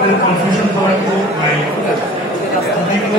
আপনাদের কনফিউশন করার তো নাই দীর্ঘ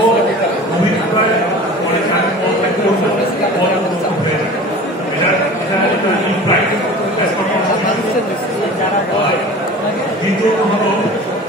অভিপ্রায় অনেক আগে দ্বিতীয়ত হলো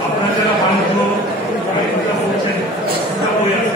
আপনার যারা মানুষগুলো বলছেন বই আছে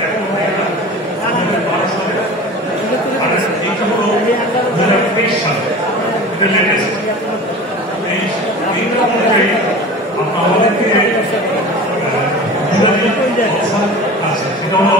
এইটা হলো 2023 সাল এটা লেটেস্ট এইটা অনুযায়ী আমাদেরকে আছে সেটা হলো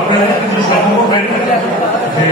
আপনারা কিন্তু সম্ভব যে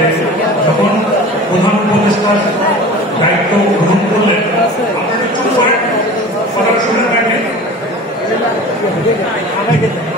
যখন প্রধান উপদেষ্টার দায়িত্ব গ্রহণ করলেন আপনারা একটু করে কথা শুনে থাকেন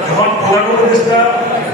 যখন প্রধান উপদেষ্টা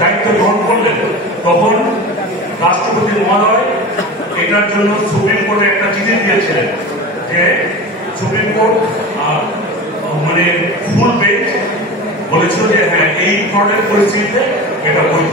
দায়িত্ব গ্রহণ করলেন তখন রাষ্ট্রপতি মহোদয় এটার জন্য সুপ্রিম কোর্টে একটা চিঠি দিয়েছিলেন যে সুপ্রিম কোর্ট মানে ফুল বেঞ্চ বলেছিল যে হ্যাঁ এই ধরনের পরিস্থিতিতে এটা বৈধ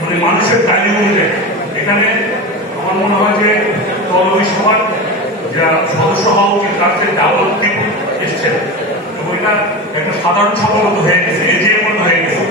মানে মানুষের দাবি অনুযায়ী এখানে আমার মনে হয় যে তলবি সভার যারা সদস্য হওয়া উচিত তার থেকে ডাবল ট্রিপল এসছেন এবং এটা একটা সাধারণ সভার মতো হয়ে গেছে এজিএর মতো হয়ে গেছে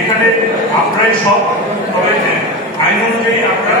এখানে আপনারাই সব তবে আইন অনুযায়ী আপনারা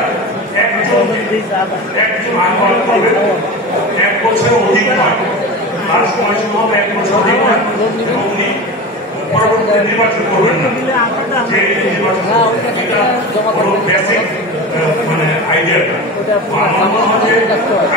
একজন আইন পালন করবেন 1 বছরের অধিক হয় তার সময়সীমা হবে 1 বছর অধিক হয় এবং উনি পরবর্তীতে নির্বাচন করবেন না যে নির্বাচন এটা বড় বেসিক মানে আইডিয়াটা আমার মনে হয় যে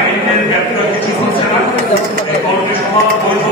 আইনের ব্যাপারে কিছু হচ্ছে না এই কমিটি সভা বৈধ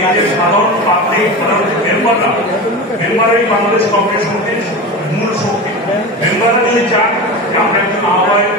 এই যে সাধারণ পাবলিক সাধারণ মেম্বারই বাংলাদেশ কংগ্রেস সমিতির মূল শক্তি মেম্বাররা যদি চান যে আমরা একজন আহ্বায়ক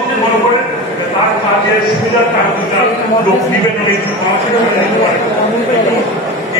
যদি মনে করেন তার কাজের সুবিধার কারণটা লোক নিবেন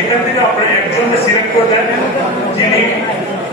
এখান থেকে আপনারা একজনকে সিলেক্ট করে দেন যিনি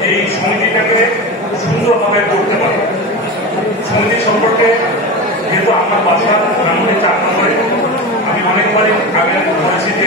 এই সমিতিটাকে সুন্দরভাবে করতে পারেন সমিতি সম্পর্কে যেহেতু আমার বাসা রামপুরের 4 নম্বরে আমি অনেকবারই আগে বলেছি যে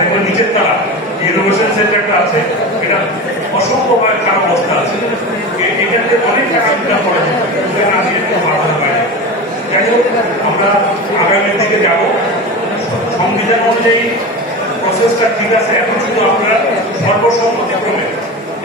আপনার নিচের তারা ইনোভেশন সেন্টারটা আছে এটা অসংখ্যভাবে খারাপ অবস্থা আছে এখানে অনেক টাকা ইনকাম করা যায় আমি একটু বাড়াতে পারি যাই হোক আমরা আগামীর দিকে যাব সংবিধান অনুযায়ী প্রসেসটা ঠিক আছে এখন শুধু আপনারা সর্বসম্মতিক্রমে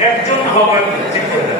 একজন আহ্বায়ক ঠিক করে দেন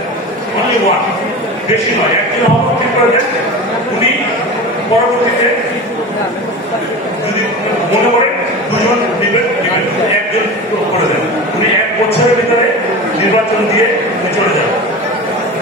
অনলি ওয়ান বেশি নয় একজন আহ্বায়ক ঠিক করে দেন উনি পরবর্তীতে যদি মনে করেন 2 জন দিবেন একজন করে দেন উনি 1 বছরের ভিতরে নির্বাচন দিয়ে চলে যাবেন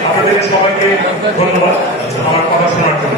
আপনাদের সবাইকে ধন্যবাদ আমার কথা শোনার জন্য